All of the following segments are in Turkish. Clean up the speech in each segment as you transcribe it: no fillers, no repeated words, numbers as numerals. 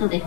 başladı.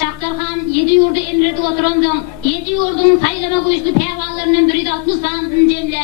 Şaktarhan 7 yurdu emredi oturandan 7 yurdun saylama güçlü pehvallarının biri de 60 sanatını cemle.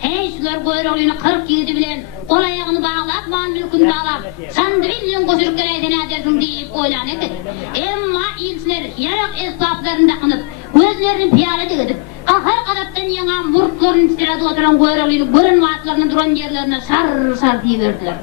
Hey şular koyruğunu 40 yıldı bilen kol ayağını bağlap mal mülkünü bağlap sandı bilin koşurup geleyden edersin deyip oylanırdı. Emma ilçiler yarak esnaflarında kanıp gözlerini piyale dikidip ahar kanattan yana murtların istirada oturan koyruğunu bırın vaatlarının duran yerlerine sar sar diyiverdiler.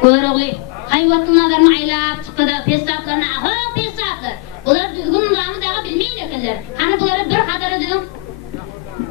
Koyruğu hayvatın nazarını aylap çıktı da pesaflarına ahı pesaflar. Bunlar düzgün namı dağı bilmeyin ekenler. Hani bunları bir kadar edelim.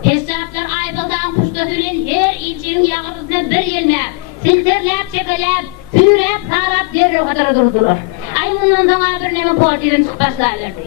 Pesaflar aybaldan kuşta hülen her ilçenin yağırısına bir yelme. Silterlep, çekelep, tüyrep, sarap derre o kadar durdular. Ay bundan sana bir neme portirin çıkbaşlarlardı.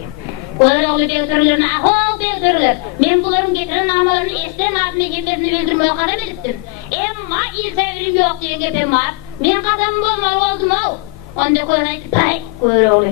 Koyruğlu bektirlerine ahı bektirler. Ben bunların getiren namalarını esten adına gemlerini bildirmeye kadar belirttim. Emma ilse evrim yok diye gepem var. Men kadam bolmalı oldum o. Onda koyaydı pay koyruğlu.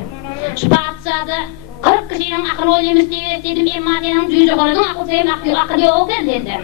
Şu patsada 40 kişinin akıl olayımız dedim emma senin cüce koydun akıl sevim akıl yok dedi.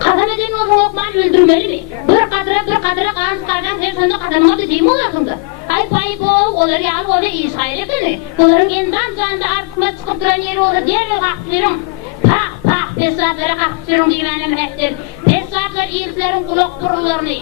Kadam edin olsun okman öldürmeli mi? Bir kadra kan çıkardan sen sonunda kadamına deseyim olarsındı. Ay pay boğuk olur ya olur İsrail'e beni. Bunların endan canlı artıkma çıkıp duran yeri olur derle kalktılarım. Pak pesaflara kalktılarım diyemenim heptir. Pesaflar ilklerin kulak burunlarını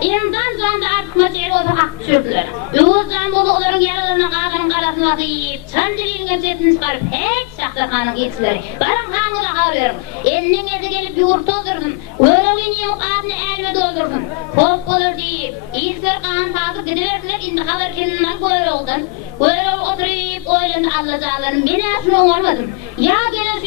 endan canlı artıkma yeri olur kalktılarlar. Oğuzdan bolu onların yaralarına kağının karasına kıyıp çandırıyın gemsetini çıkarıp hiç Şaktarhan'ın ilçileri. Barın hanı da kalıyorum. Elinin eti gelip yoğurt doldurdun. Öğrenin yemuk ağzını elme doldurdun. Top olur deyip ilkler kan tazıp gidiverdiler. İndi kalır kendinden koyruğuldan. Koyruğul oturup oylandı Allah'ın beni aslında olmadım. Ya gene şu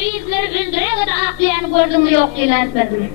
ilkleri öldüre kadar aklayanı gördün mü yok diye etmedim.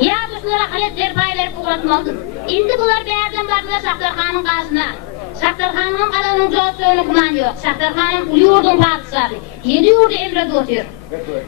Ya dışlara haletler payları kuvvetmalıdır. İndi bunlar bir yerden baktılar Şaktarhan'ın karşısına. Şaktarhan'ın kalanın coğusunu kuman yok. Şaktarhan'ın yurdun padişahı. 7 yurdu emredi otuyor.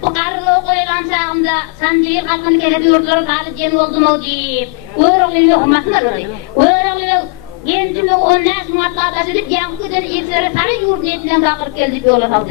Bu karılığı koyulan çağımda sancıyı kalkını keredi yurtları talı cem oldu mu deyip Öğröğlü'nü okumasınlar orayı. Öğröğlü'nü gencimi onun neşin matlağı taşıdık yankıdan ilkleri sarı yurdun etinden kalkırıp geldik yola saldı.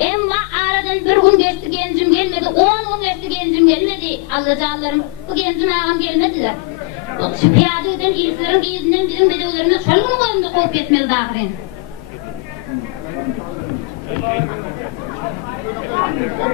Emma aradan bir gün geçti gencim gelmedi, 10 gün geçti gencim gelmedi. Allah'cağlarım bu gencim ağam gelmediler. Şu piyadeden ilklerin izinden bizim bedevilerine şalgın koyumda koyup etmeli dağırın.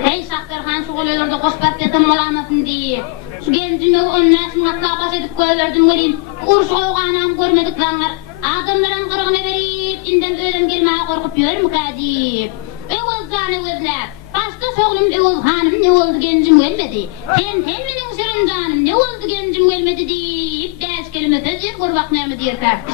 Hey Şaktarhan şu kolaylarda koşpat dedim olamasın diye. Şu gencime onun neşin matlağı baş edip koyuverdim geleyim. Urş koyuğu anam görmedik lanlar. Adamların kırığına verip inden öğren gelmeye korkup yer mi kadip. Evozdan evozlar. Başta soğlum Evoz hanım ne oldu gencim gelmedi. Sen minin sırın canım ne oldu gencim gelmedi deyip ders kelime sözler kurbak neymi diye tarttı.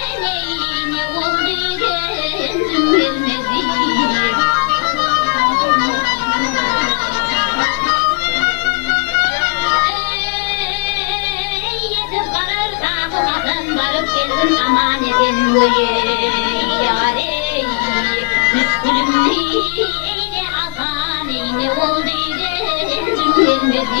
eyne asan eyne oldu gencim gelmedi.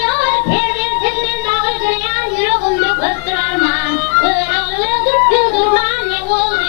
Yar perden senden dağıl kırayan yüreğimde köptür arman. Öğrağlı gürpül durman ne oldu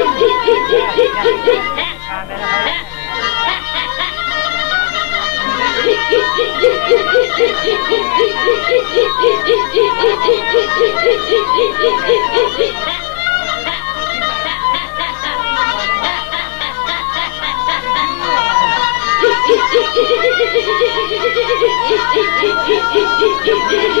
gencim gelmedi.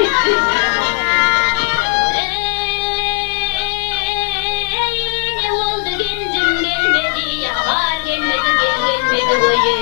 Ne oldu gencim gelmedi, yar gelmedi, gelmedi oye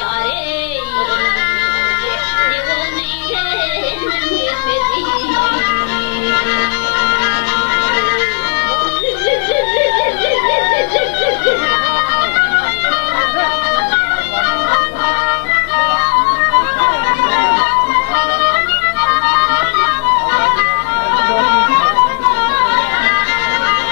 yare. Ne oldu gencim gelmedi.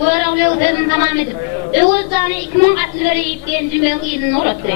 Göravlöğüzün tamam edip, öğüzdağını 2000 atlı verip gencimen ilini uğrattı.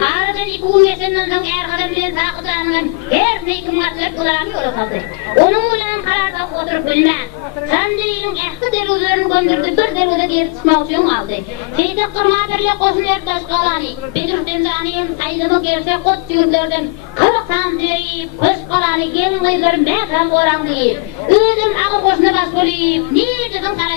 Aradan 2 gün geçenden soň erkadan bilen sakıdağının her ne 2000 atlı kılaramı yola saldı. Onun ulan kararda oturup bilmez. Sandri'nin ehti deruzlarını göndürdü, bir deruza geri çıkmak için aldı. Seydik durma birle koşun ertaş kalanı, Bedir'den zaniyim sayılımı gerse kot yürlerden 40 sandri'yi kış kalanı gelin kızlarım ben tam oran deyip, özüm ağır koşuna bas koyup, niyededim sana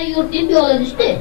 yurt deyip yola düştü.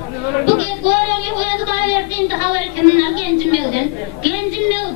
Bu kez görevli uyazı verdiğimde haber kiminler gencim mevden, gencim mevden.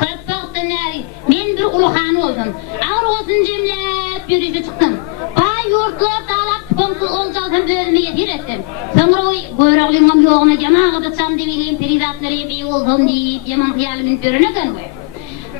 Kırpaktan nari, men bir uluhan oldum. Ağır olsun cemlet bir işe çıktım. Bay yurtlar dağlap tüpümsüz olcalsam özüme yetir ettim. Sonra o göğrağlığım yoğuna cemağa gıdıtsam demeliyim perizatları bir oldum deyip yaman hıyalimin görüne dönüyor.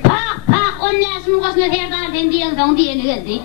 Pak onun yaşımın koşuna serdar sen diyen son diyeni geldi.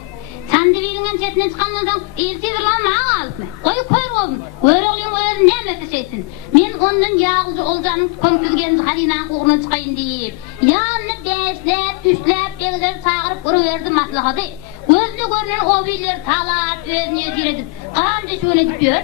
Sen de birinin çetine çıkandan sonra ilsidir lan mağa alıp mı? Koyu koyur oldum. Göğrağlığım özü ne mesleşeysin? Men ondan yağızı olcanın komsuz genci halinden koğuna çıkayın deyip. Yanını beşlep, düşlep, belgeler çağırıp kuruverdi maslahatı. Gözlü görünen o bilirler talat, özünü yediredip. Kanca şöyle gidiyor.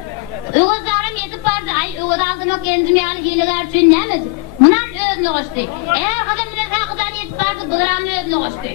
Öğüzdarım yetip vardı. Ay öğüz aldım o gencim yani hileler için nemedi. Bundan özünü koştu. Eğer kadın bile sakıdan yetip vardı, buduramın özünü koştu.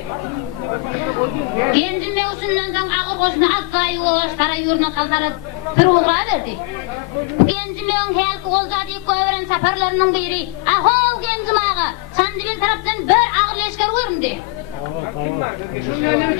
Gencim mevsundan sonra ağır koşuna asayı oğuz, saray yuruna kaltarıp bir uğra verdi. Gencim mevun helki olza deyip koyveren saparlarının biri. Ahol gencim ağa, Sandivil taraftan bir ağır leşker uyurum de.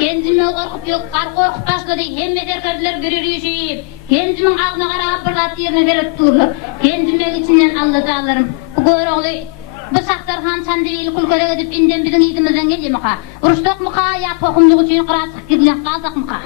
Gencime korkup yok, kar korkup başladı. Hemme derkerdiler birir yüşeyip. Gencimin ağzına karağıp bırlat yerine verip dururlar. Gencime içinden Allah'ım. Bu göğroğlu, bu Saktarhan Sandivili kulkara edip inden bizim izimizden geliyor muka. Uruştok muka ya tokumluk için kırasak gidilen kalsak muka.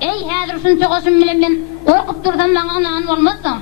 Ey hazırsın çoğusun bilen ben korkup dursam bana anan olmazsın.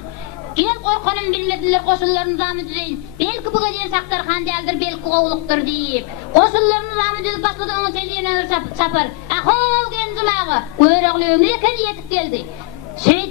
Gel korkanım bilmediler koşullarını zahmet edin. Belki bu gece Saktarhan değildir, belki kovuluktur deyip. Koşullarını zahmet edip başladı onu teliyene sapar. Ahol gencim ağa, göğrağlığım yeken yetip geldi.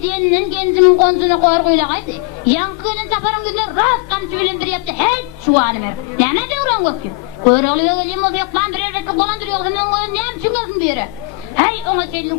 Diyeninin gencimin konusunu korkuyla kaydı. Yankıyla saparın güzel rast kamçı bilen bir yaptı. Hey şu anımer. Neme de uğran gökü. Göğrağlığa geleyim olsa yok lan bir errekli dolandır yok. Hemen koyun neyem çıkıyorsun bir yere. Hey ona senin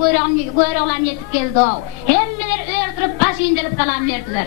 göğrağlan yetip geldi o. Hemmeler örtürüp başı indirip salam verdiler.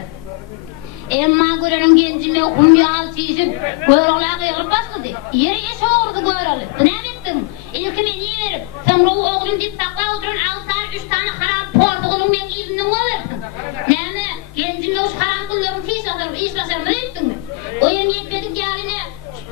Emma görenin gencime kumya al çiğsip göğrağlığa kıyılıp başladı. Yeri eşe olurdu göğrağlı. Ne ettin? İlki beni verip sonra o oğlum deyip sakla oturun 6 tane 3 tane harap portuğulun ben izinden o versin. Neme gencime o harap kıllarım iş basarım ne ettin mi? O yerim yetmedik yaline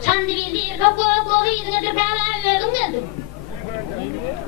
Sandivil'de erkek göğrağlı izine tırkağlığa verdim dedim.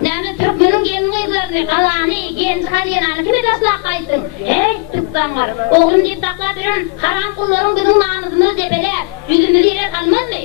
Neme Türkmen'in gelin kızlarını Allah'ını genç haliyenalı kime taslak kaysın? Hey Türk'tan var. Oğlum deyip sakla durun haram kulların bizim namusumuz depele. Yüzümüz yere kalmaz mı?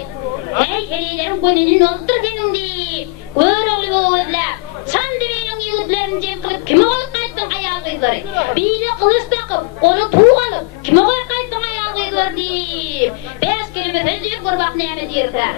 Hey heliyelerin gönlünün oldur senin deyip. Gör oluyor oğuzlar. Sandivil'in yüzlerini cem kılıp kime olup kaysın ayal kızları? Bir de kılıç takıp onu tuğ alıp kime olup kaysın ayal kızları deyip. 5 kelime söz deyip kurbak neme deyirler.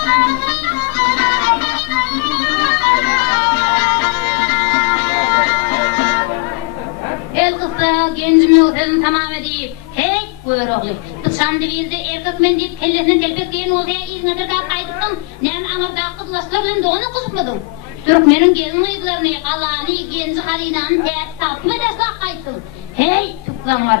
Tamam edip, hey koyroğlu. Dışandı bizde erkekmen deyip kellesine telpek giyen olsaya iznatırda kaydıktım. Nem anırda kızlaştırdım da onu kızıkmadım. Türkmenin gelin ıydılarını, Allah'ını, genci halinan teyat tatlı edasla kaydım. Hey tuklanlar,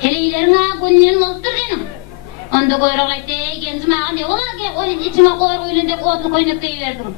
heleylerine gönlün oldur dedim. Onda koyroğlu ete genci mağa ne ola ki, onun içime koyroğlunda otlu koynak deyiverdim.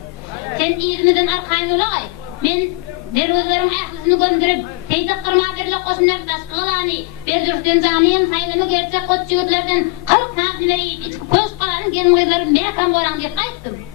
Sen İzmir'den arkayın olay, ben dervözlerin ahlisini gömdürüp, teyzak kırma birlik koşunlar taşkılaani, berdürsten canıyım saylımı gerçek kot çığıtlardan 40 tahtını vereyip, içki köz kalanın gelin uygularım mekan boran diye kayıttım.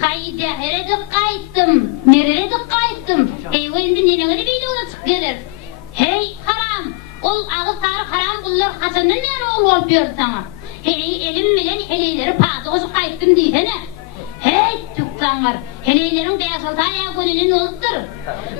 Hayda heredik kayıttım, nereredik kayıttım, hey o indi nenegini beyli ola çık gelir. Hey haram, ol ağız sarı haram kullar haçanın nere oğlu olup gördü sana. Hey elim bilen heleyleri pazı koşu kayıttım diysene. Hey tuksanlar, heleylerin beyasalta ayağı gönülün oluptur.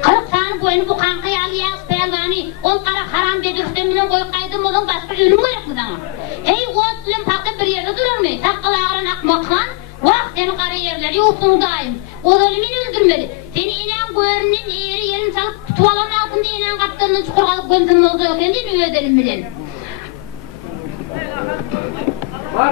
40 tane boyunu bu kankayı alıyaz peyaldani, ol kara haram bedirsten bile koy kaydım olun başka ürün koyak mı sana? Hey o tülün pakta bir yerde durur mu? Takkılağıran akmaklan, vak seni kara yerleri yoksun daim. O ölümünü öldürmeli. Seni inen görünün eğri yerin salıp tuvalan altında inen kaptanının çukur kalıp gömsünün olduğu kendin üyedelim bilen.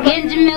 Gencim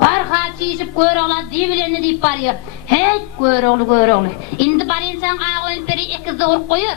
Barha çiğsip koyroğla diyebileni deyip barıyor. Hey koyroğlu. İndi bar insan ağa önperi ekizde olup koyur.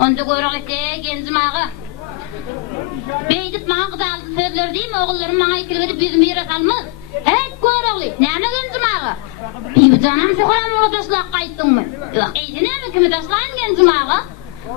Onda koyroğlu ete genzim ağa. Beydip mağa kıdaldı sözler değil mi? Oğullarım mağa ikilgedip bizim miras almaz. Hey koyroğlu, neyme genzim ağa? Bir canım sokuram ola taşlaq kayıttın mı? Yok eydine mi kimi taşlayın genzim ağa?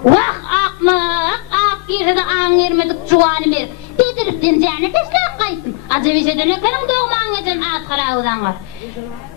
Vah akmak, ak girse de ağın ermedik çuvanı mer. Bediripten cani taşlaq kayıttın. Acabişeden ökenin doğman geçen at karağıdan var.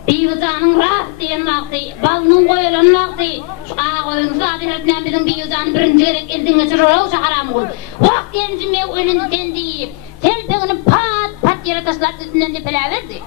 Biyucanın rahat diyen laqtı, balının koyulan laqtı. Şu ağa koyun saati herdinden bizim biyucanın birinci gerek eldin geçirir olsa haram olur. Vah gencim ev önünden deyip, telpeğini pat yere taşlar üstünden de pelaverdi.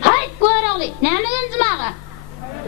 Hayt koyroğlu, neyme gencim ağa?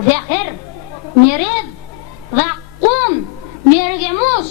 Zehir, nerez, Zakkun, mergemuş,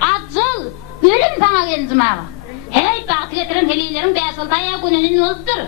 acıl, ölüm sana gencim ağa. Hey batı getiren helilerin bəsaltaya gününün olupdur.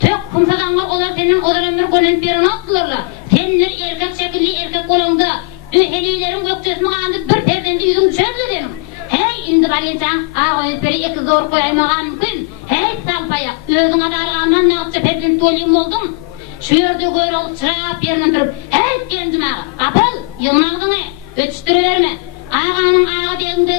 Tök kumsadanlar olar senin odar ömür günün birini atılırlar. Senler erkek şekilli erkek olunda helilerin gökçesini kandı bir perdendi yüzün düşerdi dedim. Hey indi var insan ağa öperi iki zor koyamağa mümkün. Hey salpaya özün adarı alman ne yapça perdenti olayım oldum. Şu yerde gör olup çırağıp yerine durup hey gencim ağa apıl yılmağdın ötüştürüverme. Ağanın ağa değinde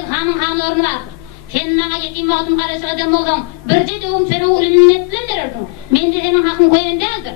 hanın hanlarını vardır. Senin ağa yetim vaatın karısı adam oldun. Birce doğum seni ölümün ettilendirirdim. Men de senin hakkın koyan değildir.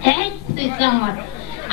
Hey sıysam var.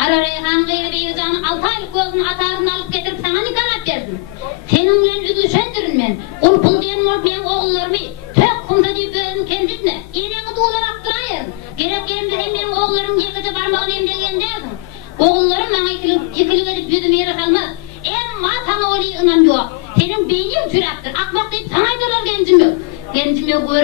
Araraya han gıyri yüzağın 6 aylık gözünü atarını alıp getirip sana nikarat verdim. Seninle üzüşendirin men. Ol pul diyen olup men oğullarımı. Tök kumsa deyip özün kendisine. İğneni doğular aktırayın. Gerek yerimde hem benim oğullarım yekece parmağını emdeyen derdim. Oğullarım bana ikilik edip yüzümü yere salmaz. Emma sana olayı ınam yok. Senin beynin sürattır. Akmak deyip sana aydarlar gencim yok. Gencim yok gör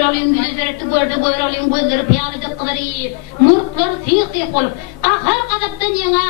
alayım, güzel sürekli gör alayım, gözleri piyalıcık kadar iyi. Murtları sıyık olup. Ahır kadaptan yana.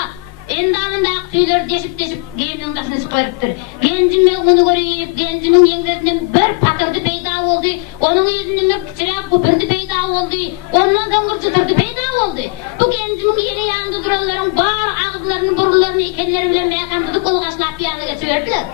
Endamında ak tüyleri deşip geyiminin taşını çıkarıptır. Gencim yok onu görüp, gencimin yengesinden bir patırdı peyda oldu. Onun yüzünden bir çırak kupurdu peyda oldu. Ondan sonra çıtırdı peyda oldu. Bu gencimin yeri yanında duranların bağır ağızlarını, burullarını, ikenleri bile meyakantıdı kolu kaşlap bir yana geçiverdiler.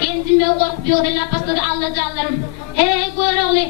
Gencim yok korkup yolda lapasladı Allah'cağlarım. Hey gör oğlu.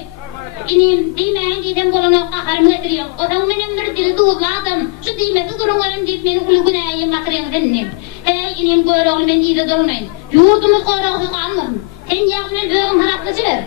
İneyim değmeyin deydem koluna kakarımı getiriyor. O zaman benim bir dili doğuzladım. Şu değmesi durumlarım deyip beni ulu günahıyım batırayım seninle. Hey ineyim gör oğlu ben iyide durmayın. Yurdumuz koruğusuz kalmadım. Sen yakmen böğün haratlaşıver.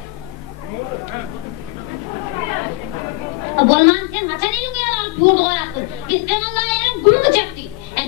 Bolman sen haçan elin gel alıp yurdu koraksın. Gitsen Allah'a yerin güm gıçaktı.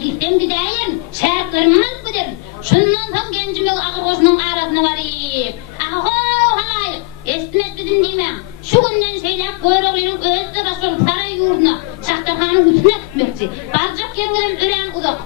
Gitsen gideyin şartlarımız giderin. Şundan tam gencim yok ağır koşunun arasına varayım. Aho halayık. Estimez bizim deymem. Şu günden şeyler Koyroğlu'nun özde başlık saray yurduna Şahtarhan'ın üstüne gitmekçi. Barcak yerine ören uzak.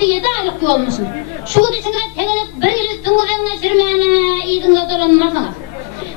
6-7 aylık yolmuşsun. Şu gidişine tegelip bir yıl üstün uzanına sürmeyene iyidinle dolanmazsınız.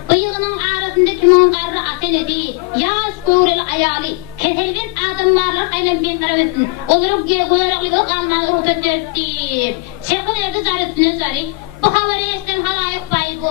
Bıyığının arasında kimin karrı asenedi, yaş koğreli ayali, keselbin adamlarlar aynen ben taravetsin. Olurup Koyroğlu'ya kalmalı ruhsat dörttip. Şekil evde zar üstüne zarı. Bu havarı eşten halayık payı bu.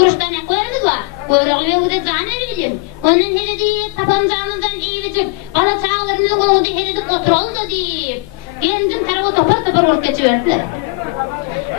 Uruştan eklerimiz var. Koyroğlu'ya uda can erilim. Onun heledi tapancağınızdan iyi biçip, bana çağlarınızın oğudu heledi kontrol da deyip. Gencim tarafı topar olup geçiverdiler.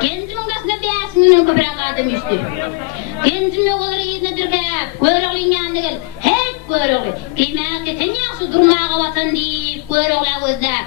Gencimin kasında bir asmının köpüren adım üstü. Gencim yok olur yedine dirkep, Koyroğlu'nun yanına gel. Hep Koyroğlu, kıymak eten yaksı durmağa vatan deyip Koyroğlu'ya gözler.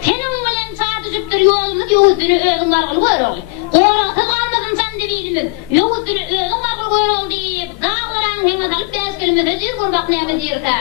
Senin bilen saat düşüptür yolumuz, yok üstünü öğün var kıl Koyroğlu. Koyroğlu kalmadın sen de bilimiz, yok üstünü öğün var kıl Koyroğlu deyip, dağlarağın hemen alıp beş kelime sözür kurbak neyme dirke.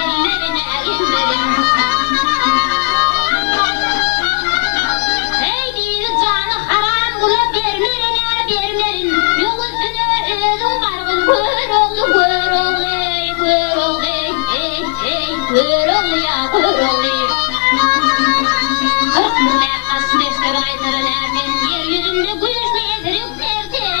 Kırk yıl yakası beşler aytırın erken, yeryüzünde güneşli eserip derdi.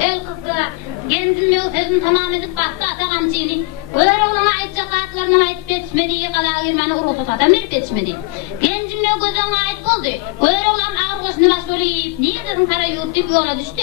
El kızlar, kendimle o sözünü tamam edip bastı atağam çiğni. Öyle oğlana ait çakatlarına ait betişmediği kalağa girmeni urutu satan bir betişmedi. Kendimle gözüne ait oldu. Öyle oğlan ağır koşunu başlayıp, niye dedim kara yurt deyip yola düştü.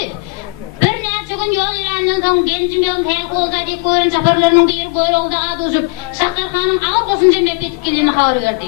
Bir neçe gün yol yürüyenden son kendimle onun tel kolda deyip koyun çaparlarının bir koyun oldu adı uzup, Şaktarkan'ın ağır koşunca mepet gelini haber verdi.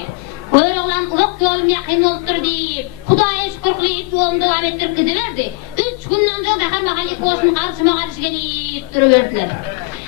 Öyle olan ılık yolum yakın oluptur deyip, Hudaya şükürleyip yolunu devam ettirip gidiverdi. 3 günden sonra Zahar mahalli koşun karşıma karşı gelip duruverdiler.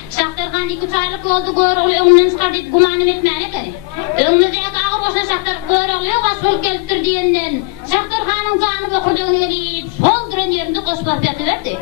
Şaktarkan 2 aylık oldu, Göğroğlu önünden çıkar deyip gumanım etmeyene beni. Önümüzdeki ağır koşun Şaktar Göğroğlu'ya basılıp geliptir diyenden, Şaktarkan'ın canı bokurduğunu gelip, sol duran yerinde koşup yatıverdi.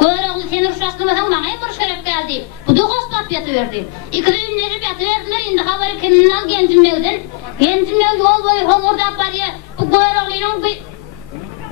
Göğroğlu seni rüşastlamasan bana hep bir şeref geldi. Bu da koşup yatıverdi. İki düğümleri yatıverdiler, indi havari kendini al Gencimlev'den. Gencimlev yol boyu homurda var ya, bu Göğroğlu'nun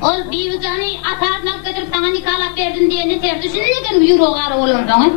ol bir vücani atarnak getirip sana nikahlap verdin diyeni ter düşünürken yürü oğarı olur bana.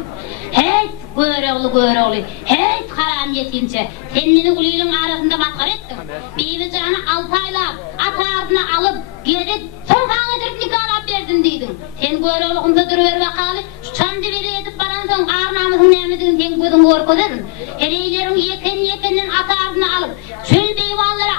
Heyt Göğroğlu, heyt karan yetince, sen beni uluyla arasında matkar ettin. Bir vücani 6 aylap, atarını alıp, gelip son sana getirip nikahlap verdin deydin. Sen Göğroğlu'nda duruver vakalı, şu çandı veri edip baran son ağırnamızın nemedin, sen gözün korku dedin. Hereylerin yekenden atarını alıp, çöl beyvallara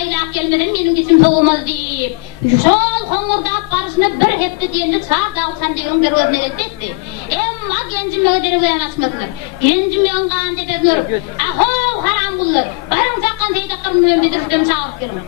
aylap gelmeden benim geçim soğumaz deyip, sol homurdap barışını bir hepti diyende çağır dağılsan diyorum bir özüne etmetti. Emma gencimle öderi uyanasmadılar. Gencimle ongan tepesini örüp, ahov haram bullar, barın sakkan teydaklarını mühemmedirdim çağırıp gelin.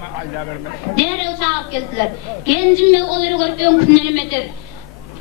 Derev çağırıp geldiler. Gencimle oları görüp ön künnelem edir.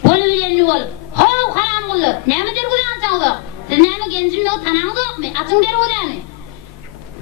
Bolu bilenli ol, hov haram bullar, nemedir uyansan olar? Siz neme gencimle o tanağınız yok mu? Atın deri uyanı.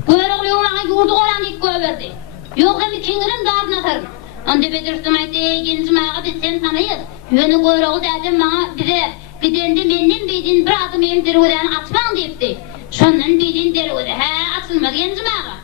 Göğroğlu'yu bana yurdu olan dik göverdi. Yok hem ikinirin dağını atarım. Onda bedirdim aydı, gencim ağa biz sen tanıyız. Yönü Göğroğlu dedim bana bize, gidende menden beydin bir adım emdir uyanı atman deyipti. Şondan beydin deri uyanı, he atılmaz gencim ağa.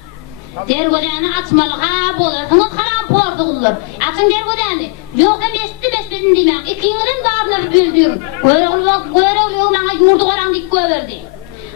Deri uyanı atmalı, ha bolarsanız haram pordu kullar. Atın deri uyanı, yok hem estim demem, ikinirin dağını böldürüm. Göğroğlu'yu bana yurdu olan dik göverdi.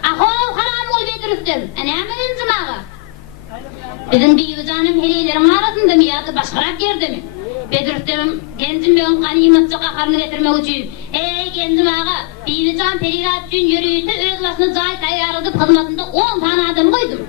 Ahov haram ol bedirdim, anamı gencim ağa. Bizim bir yüzanem heliyelerin arasında mı ya da başkarak yerde mi? Bedirttim, gencim ben ganimetçi kakarını getirmek için. Ey gencim ağa, bir yüzan perirat için yürüyütü öz başına zayt ayarladı hizmetinde 10 tane adam koydum.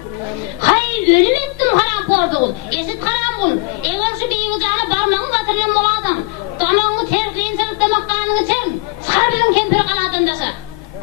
Hay ölüm ettim haram porduğul, esit haram ol. Eğer şu bir yüzanı parmağını batırılan bu adam, damağını terkleyin sanıp damak kanını çerin, çıkar bizim kempiri kanadın dasa.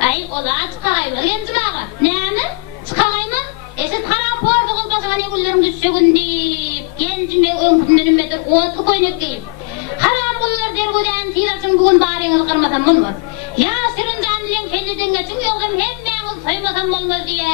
Ay ola çıkarayım gencim ağa, ne mi? Çıkarayım mı? Esit haram porduğul basana ne güllerim düşsegün deyip, gencimle önkünden ümmedir, oğutlu koynak deyip. Haram bunlar der güden tirasın bugün bağırını kırmasam olmaz. Ya sırın canlıyan kendiden geçin yolum hem meğul soymasam olmaz diye.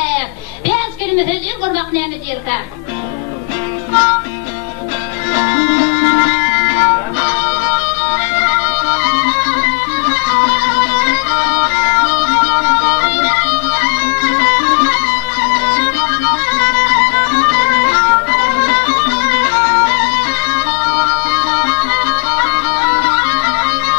Beyaz kelime sözü kurmak neymet yerka.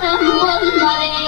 koymasam olmaz ey.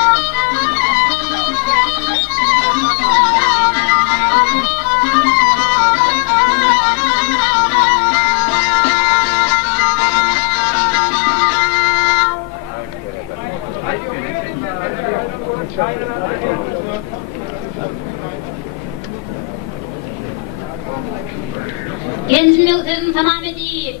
Gencime sözünü tamam edeyim.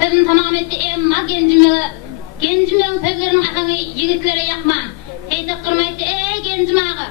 Sözünü tamam etti emma gencime'nin sözlerinin akını yigitlere yakman. Teyze kırmaydı gencim ağı.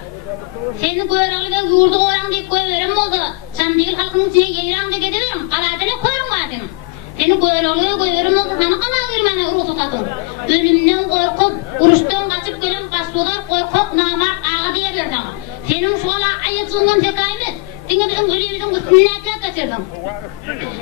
Seni koyarlı ve yurdu koyran deyip koyuverim oldu. Çamdil halkının içine yeyran deyip ediverim. Kaladını koyarım vadin. Seni koyarlı koyuverim oldu. Sana kana girmene urusu tatın. Ölümden korkup, uruştan kaçıp gelen basbolar korkup namak ağı diyebilirsin. Senin şu ala ayıtsından zekayımız. Seni bizim ölümümüzün üstüne atlat kaçırdın.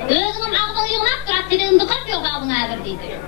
Özünün ağzını yığınak durat dediğin dıkart yok ağzını ağır deydi.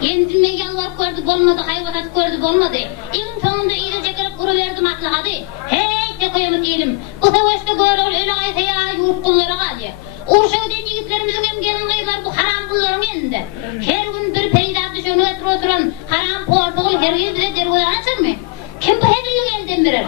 Gencime yalvar gördü bolmadı, hayvat atıp gördü bolmadı. En sonunda iyice çekilip kuruverdi maslahadı. Hey de koyamı diyelim. Bu savaşta görür öyle aysa ya yurt kulları kalıyor. Urşa öden yiğitlerimizin emgelin kıyılar bu haram kulların elinde. Her gün bir peydah düşönü oturan haram portuğul her gün bize dergoya açır mı? Kim bu hediyeyi elden verir?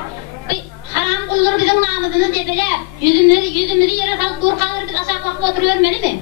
Haram kulları bizim namazını debeler. Yüzümüzü yere salıp dur kalır biz aşağı kalkıp oturuvermeli mi?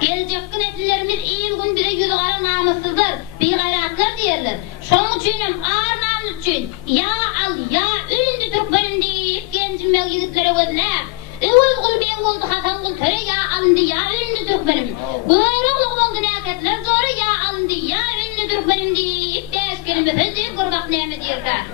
Gelecek gün etlilerimiz iyi gün bize yüzü kara namussuzdur, bir gayratlar diyerler. Şonun içinim, ağır namus için, ya al, ya ünlü Türkmenim deyip gencime yiğitlere gözler. Ivıl kul ben oldu Hasan kul töre ya alındı, ya ünlü Türkmenim. Buyrukluk oldu neketler zoru, ya alındı, ya ünlü Türkmenim deyip beş kelime sözü kurbak neyme diyerler.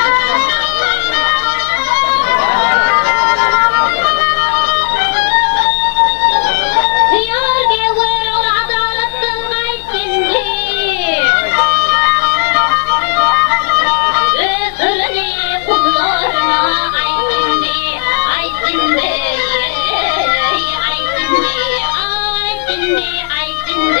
elinde aydındı.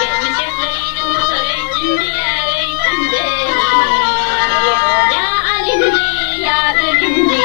Gelmişeklerinin saraycındı ya öydündü. Ya alindi ya ölündü.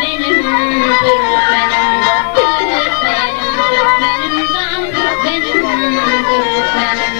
Benim Türkmenim, Türkmenim, Türkmenim, can Türkmenim, Türkmenim.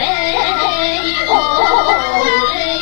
Ey oğul ey.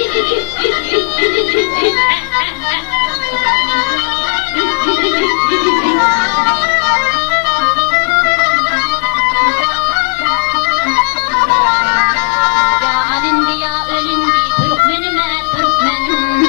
Ya alindi ya ölündü Türkmenime Türkmenim.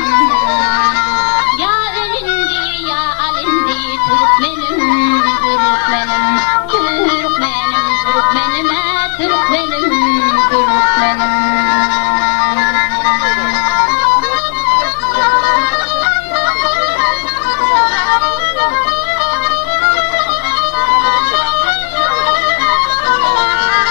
Ya ölündü ya alindi Türkmenim Türkmenim. Türkmenim Türkmenime Türkmenim Türkmenim.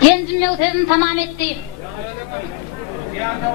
Genzim yolum tamam etti.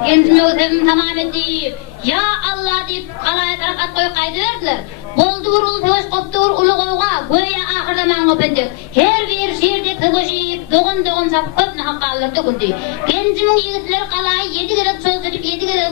Genzim yolum tamam etti. Ya Allah deyip kalaya taraf at koyup kaydıverdiler. Boldur ulu töz koptur ulu koyuğa göğe ahırda man kopendik. Her bir şerde kıvışıp doğun sap köpne hakkalar döküldü. Genzimin yigitler kalayı 7 kere söz edip 7 kere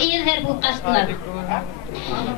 iyiler bulup kaçtılar.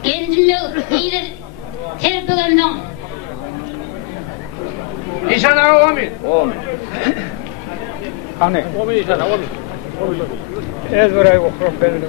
Genzim yolum iyiler terpögenden. İnşallah olmuyor. Hani? Olmuyor inşallah olmuyor. Ez buraya okurup benim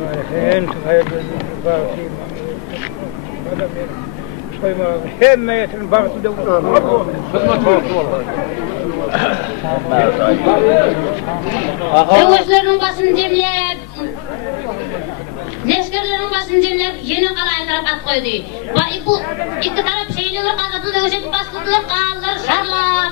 en hayırlı bağışıyım. Soyma hem meyetin bağısı da Savaşların basın cemlep, Neskerlerin basın cemlep yeni kalaya taraf at koydu. Bu iki taraf şeyleri kazatı dövüşüp bastırdılar, kağallar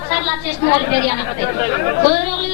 şarlap çeşme olup her yanakta. Kuyruğu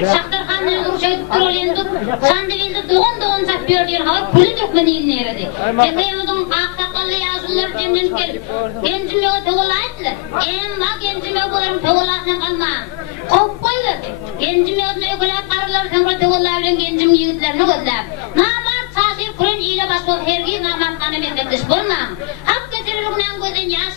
Şahtarxanın uruşayıp duruluyundu, sandıvildi doğun sap gördüğün hava pülü dökmeni iline eredi. Tekeyemudun qaqtaqallı yazılar cemlenip gelip, gencim yoğu toğulaydılar. Emma gencim yoğu bularım toğulasına kalmağım. Kop koyverdi. Gencim yoğusuna ökülep qarılar sonra toğulayıp gencim yiğitlerini gözlep. Namart sasir kuren iyle bas ol hergi namart kanı mekettiş bulmağım. Hak getirirugnan gözden yas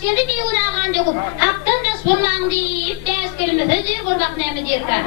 geldi bir günahgan döküp, haktan das bulmağım deyip ders kelime sözü kurbak nemi dirken.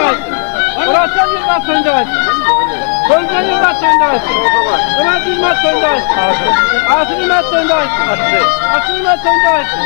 söndürsün. Orası Yılmaz söndürsün. Sözden Yılmaz söndürsün. Ömer Yılmaz söndürsün. Asıl Yılmaz söndürsün. Asıl Yılmaz söndürsün.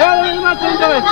Yalın Yılmaz söndürsün.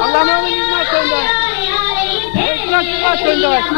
Allah'ın oğlu Yılmaz söndürsün. Ekran Yılmaz söndürsün.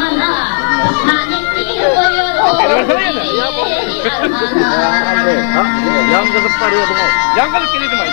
Yangılıp varıyordum o. Yangılıp geliyordum o.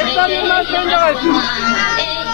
Ekran Yılmaz söndürsün. Ekran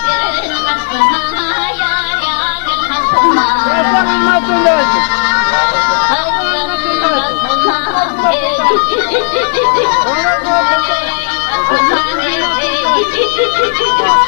Yılmaz söndürsün.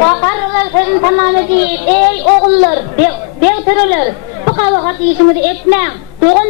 Bakarlar sözün tamamı değil. Ey oğullar, devtörüler, bu kavakat işimi de etmem.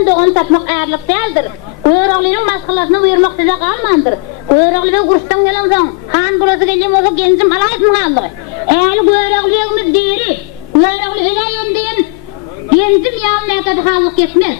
Doğun tapmak ağırlık değildir. Öğrağlının başkalarına buyurmak size kalmandır. Öğrağlı ve kurstan gelen zan, han burası geleyim olsa gencim alaydım kaldı. Eğer öğrağlıyığımız değeri, öğrağlı öyleyim deyin, gencim yağın ne kadar hallık etmez.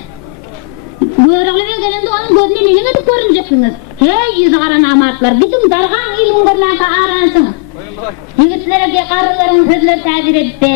Öğrağlı ve gelende onun gözüne neyine de görüneceksiniz. Hey izgara namartlar, bizim dargan ilungurlarına aransınız. Yigitlere karıların sözleri tabir etti.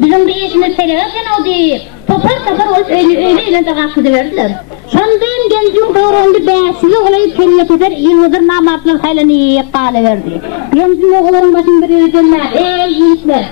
Bizim bir işimiz televizyonken o deyip, topar olup öyle de kalkıdı verdiler. Sondayım gencim doğrundu bəsili olayıp kelile teper ilmizir namartlar haylani yiyip kalıverdi. Gencim oğulların başın bir ödünler, ey yiğitler.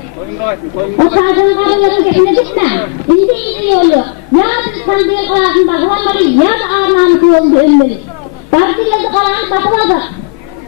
O sağdığın karıların geçine gitme. İndi iyi yolu. Ya biz sandığı kalasın bakıvanları ya da ağırnamış yoldu ölmeli. Partiyası kalanı bakıvadı.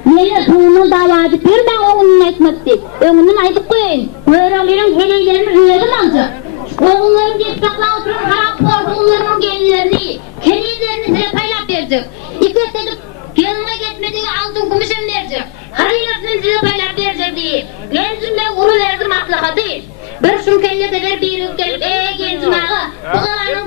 Yine sonunun davadı bir ben oğlunun etmekti. Oğlunun aydık koyun. Öğrenlerin heleylerini rüyadım alacak. Oğulların destekle oturup harap korkullarının gelinlerini, heleylerini size paylap verecek. İkret edip yanına gitmediği altın kumişen verecek. Haraylasını size paylap verecek diye. Gencim ben kuru verdim atlaka değil. Bir şun kelle kadar bir yıl gelip gencim ağa. Bu kalanın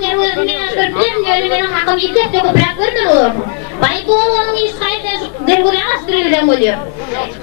gervözünü yaşırıp öyle benim hakkım ikret de köprak vermir olur. Vay bu oğlunun iş kayıtı dergüle astırıyorum oluyor.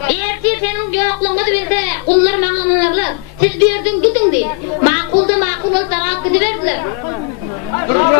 Eğer siz senin yokluğunu bilse, kullar mağlanırlar. Siz bir yerden gidin değil. Makulda makul olup darak gidiverdiler.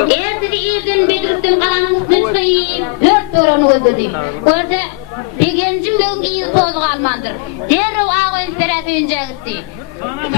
Eğer sizi yerden bediripten kalanın üstüne çıkayım, 4 doğranı öldürdüm. Görse, bir gencim bugün iyi tozu kalmandır. Derrow ağın serası önce gitti.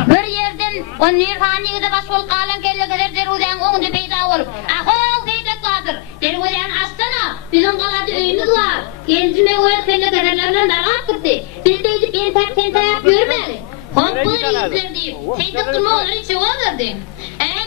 Bir yerden o nirhaniyede baş olup kalan kelle kadar dervuden oğunca peyda olup, ahol deytek vardır. Dervuden astana, bizim kaladı öyümüz var. Gencime öyle kelle kadarlarından darak gitti. Biz de gidip en tayak yürümeli. Honklar izler deyip, seydik durma olur hiç yok olurdu.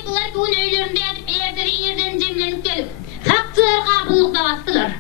Bunlar bugün öylerinde yatıp yerden cemlenip gelip, haksızlar kapıllıkta bastılar.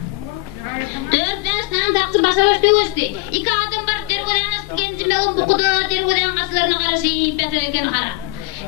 4 yaşından taksır başa başlıyordu. 2 adam var, dergüden astı gencime bu kuda dergüden aslarına karışıyıp beteleken kara.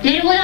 Dergüden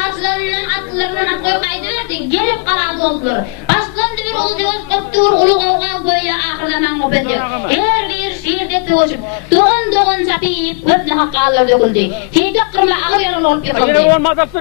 atlarından at koyup kaydıverdi, gelip kaladı oldular. Aslandı bir ulu diyoruz, koptuğur ulu kovgan koyuya ahırlanan kopediyor. Her bir şehirde tüvüşüp, doğun sapıyıp, köple hakkağlar döküldü. Seydik kırma ağır yaralı olup yıkıldı.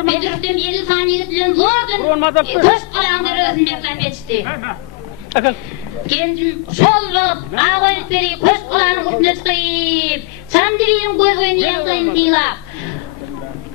Bediriptim 50 saniye dilen zordun, köş kalanları özün beklep geçti. Gencim sollup, ağır beri köş kalanın üstüne çıkayıp, sandırıyım göz oyunu yaklayın diylap.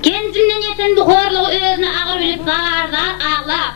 Gencimden yeten bu horluğu özüne ağır bilip ağlap.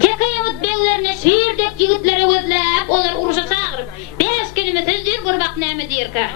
Tekayımıt beylerine şiirdek yigitlere gözlep, olar uruşa sağırıp, 5 kelime sözdür kurbak neyme deyir ka.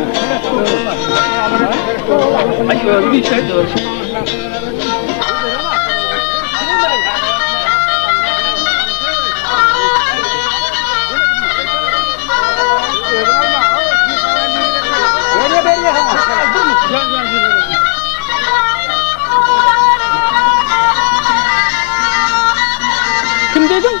Kim dedim?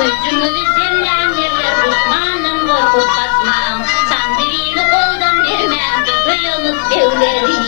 Gücümüzü cemlen yerler düşmanın korkup basmam. Sandırıyla koldan vermem köyümüz devleri.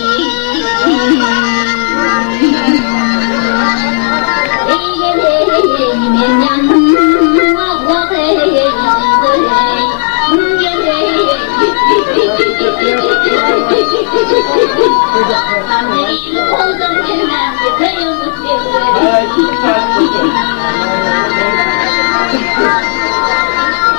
Ey geley men yanım Allah ey geley. Sandırıyla koldan vermem köyümüz devleri.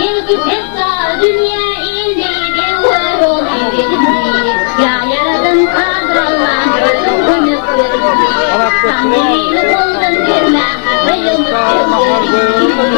Belki fetsa dünya indi devler olabilir. Ya yaradan kadrolan ölüm verir. Sandalyeyi koldan vermem kıyımız devleri.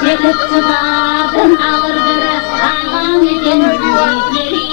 Çekip çıkardım ağır bir hayvan eden yüzleri.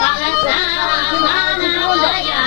Balasam ana olaya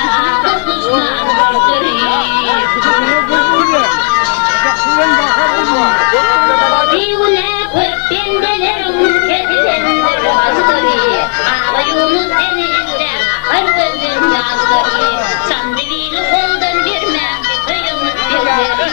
düşman güçleri. Diyune kırk bendelerim kesilendir bastırı. Ağlayımız seni izler, hırgızın yazları. Sandalyeyi koldan vermem kıyımız devleri.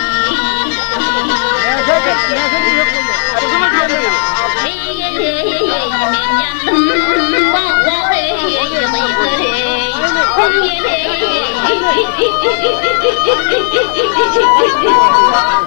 Ey geley men yandım vah ey yıkırey.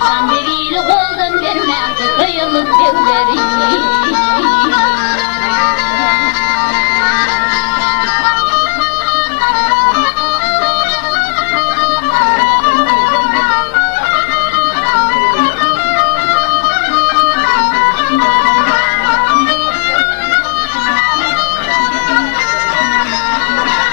Sandalyeyi koldan vermem kıyımız devleri.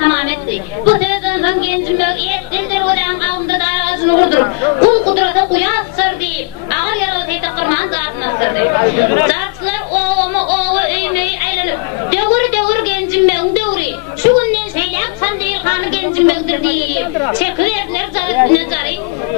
Tamam etti. Bu sırada son gencim yok, yetsindir odan ağımda darasını vurdurup, kul kudurata kuyas sır deyip, ağır yaralı teyze kırmağın zartına sırdı. Zartçılar oğlu öymeyi aylanıp, dövür gencim ben dövri, şu günden seylaksan değil kanı gencim bendir deyip, çekiverdiler zar üstüne zarı,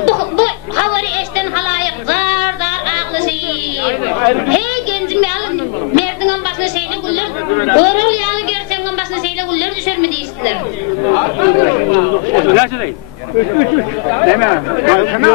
bu havari eşten halayık zar ağlaşıyıp, hey gencim ben merdinin başına şeyle güller, doğru yağlı gersenin başına şeyle güller düşer mi deyiştiler. Yaşa değil.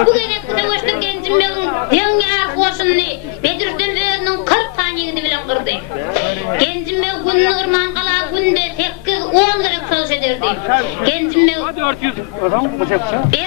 Bu genek kısa koştuk gencim benim denge arkoşunu Bedir'den böyünün 40 taneyini bilen kırdı. Gencim benim günün ırman kala günde 8-10 gerek çalış ederdi. Gencim benim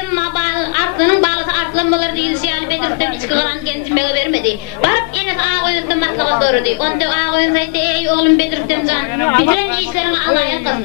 emma artlının bağlısı artlanmaları değilse yani Bedir'den içki kalan gencim benim vermedi. Varıp enes ağa koyundan matkala doğrudu. Onda ağa koyunsaydı ey oğlum Bedir'den can bitiren işlerini Allah'a kazın.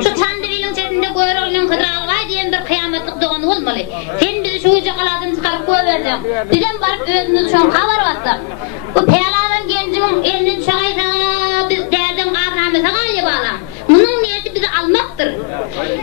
Şu çandırılın sesinde koyarolunun kıdrağı var diyen bir kıyametlik doğanı olmalı. Sen bizi şu uca kaladın çıkarıp koyuverdin. Bizden barıp özünüz şu an havar battı. Bu peyaladan gencimin elini çağıysana biz derdin karnamıza kalya bağlam. Bunun niyeti bizi almaktır.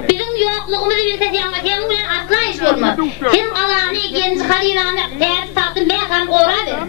Bizim yokluğumuzu bilse yanma senin bilen asla iş olmaz. Sen Allah'ını genci karıyla derdi sattın bekarım uğra ver.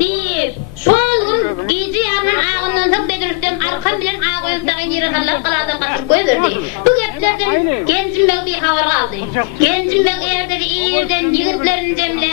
Deyip, şol gün giyci yarının ağından tıp Bedir'den arkam bilen ağa koyuntağın yere sallap kaladan kaçıp koyuverdi. Bu geplerden gencim ben bir havar kaldı. Gencim ben erdeki iyirden yigitlerin cemle.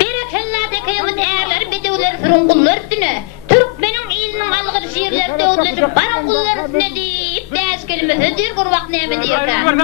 Berekellâ kıyamet eğerleri bedevleri sırın kullar üstüne. Türkmenin ilinin algır şiirleri dövdülecek barın kullar üstüne deyip ders kelimesi dir kurvak neyme diyerken.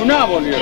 Bu ne oluyor?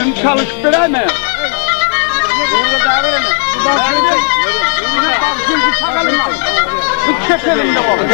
Şimdi çalıştılar mı? Burada da verin. Bu çekelim de olur.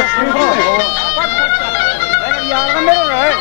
Yardım verin.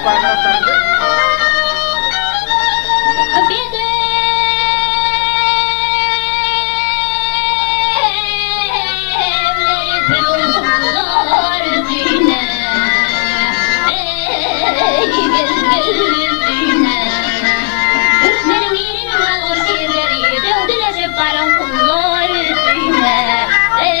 barın kullar üstüne ey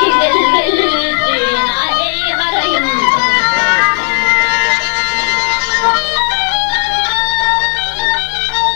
gel üstüne ey harayım.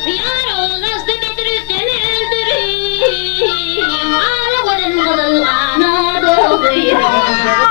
Yar olmazdı Bedrü'den öldüreyim ağlaların kılılğana doğduyum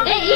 ey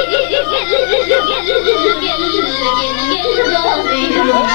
gel doğduyum.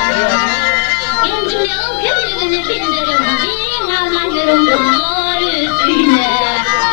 Gencim yok kömürünü bindirim benim alman yürüm bunlar üstüne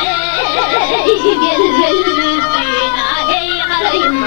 ey gel üstüne hey harayım.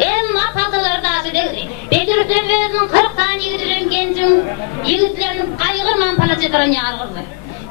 Emma pasalar dası dedi. Bedrü'den özünün 40 tane yigitlerin gencin yigitlerin kaygırman palaçetaren yargırdı.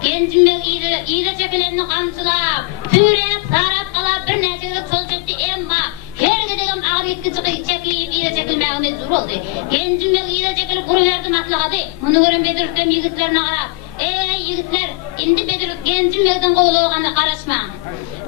Gencimden iyice çekilenini kamçılap, sürep, sarap kalap bir nesede çol çekti emma. Her gidegim ağır yetki çekip iyice çekilmeğe mecbur oldu. Gencimden iyice çekilip kuruverdi matlakadı. Bunu görün Bedrü'den yigitlerine karap. Ey yigitler, indi Bedrü gencimden kovuluğuna karışma.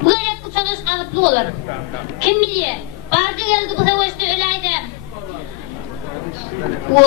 Bu gerek bu çalış kalıplı olur. Kim biliyor? Vardı geldi bu savaşta öyleydi. O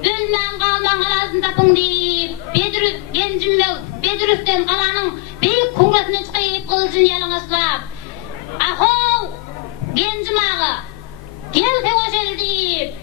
ölmem kalmam alasın tapın deyip Bedrü'den kalanın büyük kongresine çıkayıp kılıcını yalınıslap. Aho! Gencim ağa! Gel savaşel deyip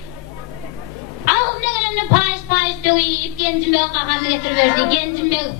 ağzına gelenle payış döveyip gencim ağa kakası getiriverdi. Gencim ağa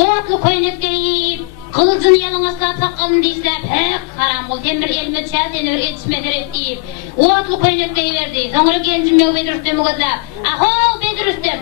otlu koyunup deyip kılıcını yalınıslap sakalını dişlep hek haram ol temir elime çel denir etişmedir et deyip otlu koyunup deyiverdi. Sonra gencim ağa Bedrü'den gözlep aho Bedrü'den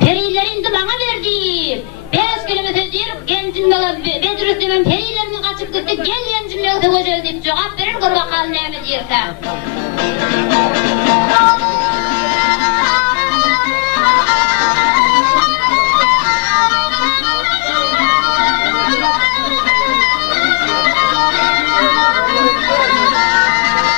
periler indi bana verdi. 5 kilometre deyip gencim ağa Bedrü'den perilerini kaçıp gitti. Gel gencim ağa savaşel deyip cevap verir kır bakalım neyme deyirse.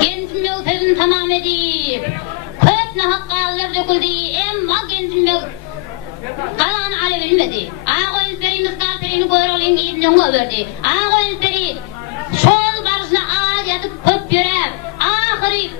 Kendime sözüm tamam edip, kötüne hakkâlılar döküldü, emma kendime kalanı alebilmedi. Ağa özleri miskalperini koyarolun giydiğini överdi. Ağa özleri şol barışına ağız yatıp köp yörer. Ahırı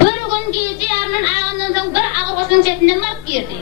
bir gün giysi yarının ağından son bir ağır koşun sesinden mark girdi.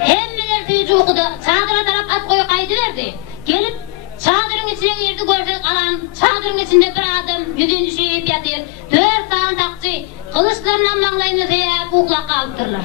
Hemmeler tüyücü okudu, çadıra taraf at koyu kaydı verdi. Gelip çadırın içine girdi gördü kalan, çadırın içinde bir adam yüzünü düşüp yatır. 4 sağın takçı, kılıçlarından mağlayını seyap uğlak kalıptırlar.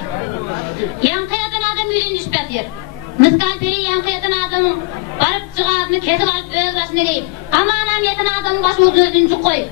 Yankı yatan adam yüzünü düşüp yatır. Miskalperi yankı yatan adam varıp çıkardını kesip alıp öz başına deyip, amanam yatan adamın başını özünü koy.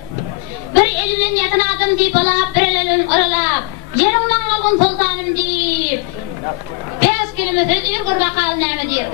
Bir elinin yatan adam deyip alap, bir elinin ıralap, yerimden algın sultanım deyip, 5 kelime söz yürgür bakalım neyme deyip.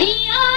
Yeah.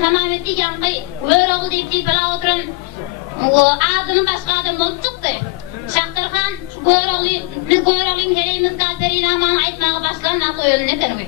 Tamam ettik yankı, böyle oldu deyip bela oturun. O adının başka adım olup çıktı. Şaktarhan, şu Goyroğlu'nun hereyimiz kalperiyle aman aytmağı başlar nasıl öyle ne der mi?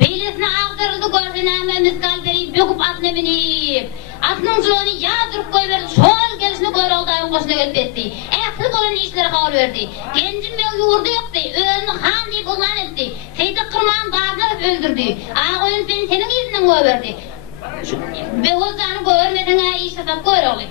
Beylesine ağdırıldı görsün hemen miskalperi böküp atına binip. Atının zulunu yağdırıp koyverdi, şol gelişini Goyroğlu'dayın koşuna gelip etti. Ekli bolun işleri kavur verdi. Gencim ben yoğurdu yoktu, ölünü han deyip ulan etti. Seydi kırmağın bağırına öldürdü. Ağa oyun beni senin yüzünden koyverdi. Beğozanı görmeden iş atıp Goyroğlu.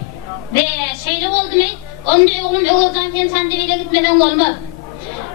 Ve şeyle oldu mu? Onda oğlum Beğozan sen sandalyeye gitmeden olmaz.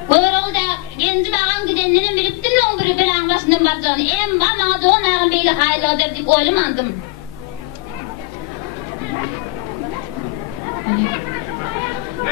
Goyroğlu da genci bağın gidenlerin biliptim ne olur belanın başından baracağını. Em bana doğan ağın beyle hayırlı öder deyip oylamandım.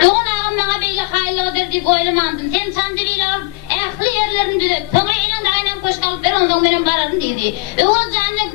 Doğan ağın bana beyle hayırlı öder deyip oylamandım. Sen sandalyeye alıp ehli yerlerini düzelt. Sonra inan da aynen koş kalıp ver ondan benim bararım dedi. Beğozan'ı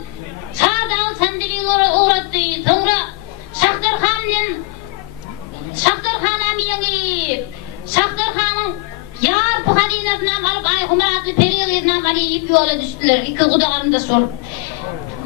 sağdan sandalyeye uğrattı. Sonra Şaktarhan'a miyanip. Şaktarhan'ın yar bu hadinasından alıp Ayhumar adlı periyelinden alıp yola düştüler. İki kudalarında sorup.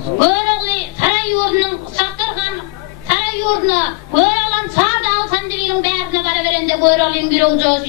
Goyroğlu saray yurdunun Şaktarhan saray yurduna Goyroğlu'nun sağdan sandalyelinin beyazına para verende Goyroğlu'nun bir olacağız.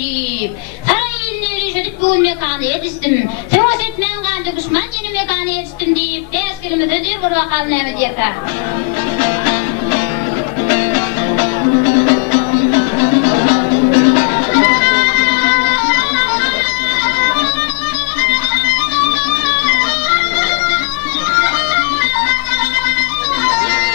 Saray iline erişedip bu mekanı yetiştim. Sevas etmeyen kandı düşman yeni mekanı yetiştim deyip 5 kelime söylüyor burada kalın evi diyekler.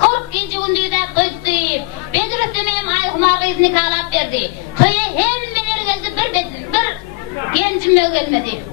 Kork gece gündüzde koydu. Bedret demeyim ay kumarı izni kalap verdi. Köye hemen geldi bir gencime gelmedi.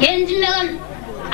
Gencime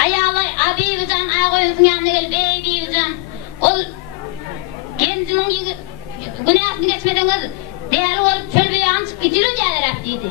ayağı abi yüzden ayağının yanına gelip baby yüzden. Ol gencimin günahını geçmeden kız değerli olup çölbeyi ançıp gidiyor diyeler dedi.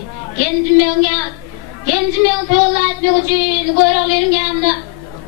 Gencime toğla etmek için koyrakların yanına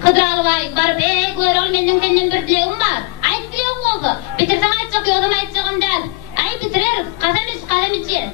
Kıdralı var, bey koyralı menden senden bir dileğim var. Ayıp dileğim oldu. Bitirsen ayıtacak, yolum ayıtacağım der. Ay bitiririz, kadem içer.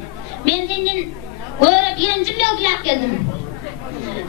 Ben senden koyralı gencimle dilek geldim.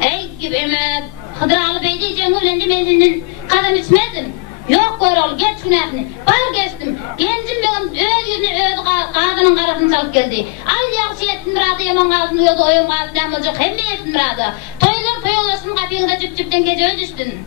Ey gibime, Kıdralı bey diyeceğim öğrendim, ben senden kadem içmezdim. Yok koyralı, geç günahını. Var geçtim. Gencim benim öz yüzüne öz kadının karasını çalıp geldi. Al yakşı etsin biradı, yaman kalsın, uyuyordu, oyun kalsın, yamılacak, hem de etsin biradı. Toyulasın kapıyında cüp gece öldürsün.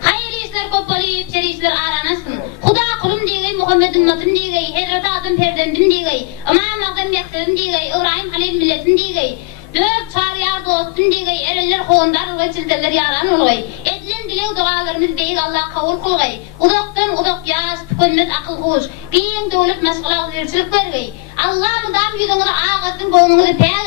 Hayırlı işler koppalayıp, şer işler aranasın. Huda kulum diyey, Muhammed ümmetim diyey, Hazreti Adım perdendim diyey, İmam Akdem yaksedim diyey, İbrahim Halil milletim diyey. Dört çağrıyar dostum diyey, ereller hoğundar ve çildeler yaran olay. Edilen dileği dualarımız beyik Allah kavul kılgay. Udaktan udak yaş, tükönmez akıl hoş. Giyin dövlet meşgulak zirçilik vergay. Allah'ım dam yüzünü ağasın, boğunuzu peyal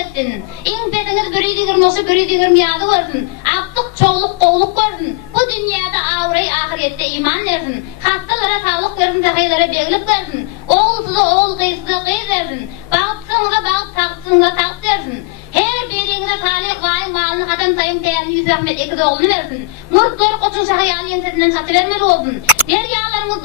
etsin. İn petiniz biri digirmosu, biri digirmiyadı görsün. Aktık, çoğuluk, qoğuluk görsün. Bu dünyada avrayı ahirette iman versin. Hastalara sağlık versin, zahiylara beglik versin. Oğulsuzu oğul kıysızı kıyız versin. Bağıtsınıza bağıt, taksınıza taks versin. Her birine salih vay malını kadın sayın değerli 100 rahmet ekiz oğlunu versin. Murtlar koçun şahiyali yensetinden satı vermeli olsun. Deryalarımız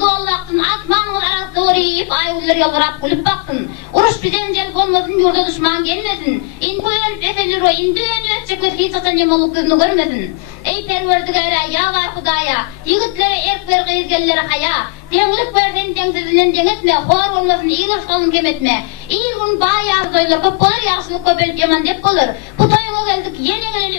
doğallaksın, asmanımız arası doğru yiyip ayulları yalvarap kulüp baksın. Uruş bizen celp olmasın, yurda düşman gelmesin. İndi ölüp efelir o, indi önü ötecekler hiç atan yamalık gözünü görmesin. Ey perverdigara, ya var Hudaya, yigitlere erk ver kıyızgellere haya. Denglik versen dengsizliğinden denetme, hor olmasın, iyilik salın kemetme. İyi gün bağ yağızdoylar, köp olur, yaşlılık köpelip yaman dep olur. Bu toyuna geldik, yeni geleli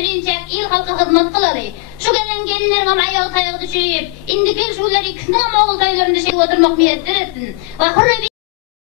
ölüncek, il halka hizmet kıları. Şu gelen gelinlerim ama ayağı tayağı düşüyüp, indi gel şular ikisini ama oğul taylarında şey oturmak miyettir etsin. Vakırlı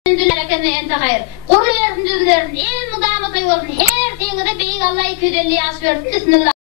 bir düzülerken ente hayır. Kurulu yersin düzülersin, el mudamı tayı olsun, her şeyini de beyik Allah'ı 250 yaş versin, Bismillah.